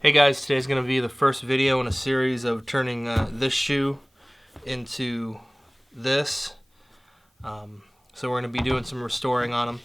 Hey guys, today's going to be the first video in a series of turning this shoe into this. So we're going to be doing some restoring on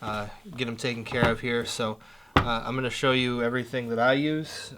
them, get them taken care of here. So I'm going to show you everything that I use,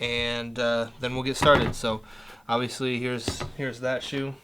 and then we'll get started. So obviously here's that shoe.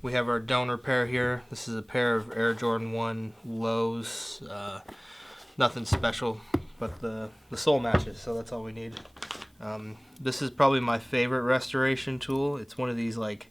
We have our donor pair here. This is a pair of Air Jordan 1 lows. Nothing special, but the sole matches, so that's all we need. This is probably my favorite restoration tool. It's one of these like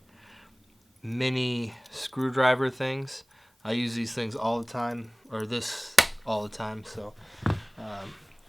mini screwdriver things. I use these things all the time, or this all the time. So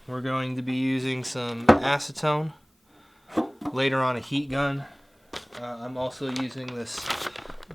we're going to be using some acetone, later on a heat gun. I'm also using this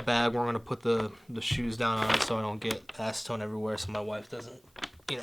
bag where I'm going to put the shoes down on it so I don't get acetone everywhere, so my wife doesn't get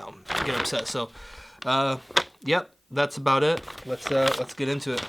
upset. So yep, that's about it. Let's get into it.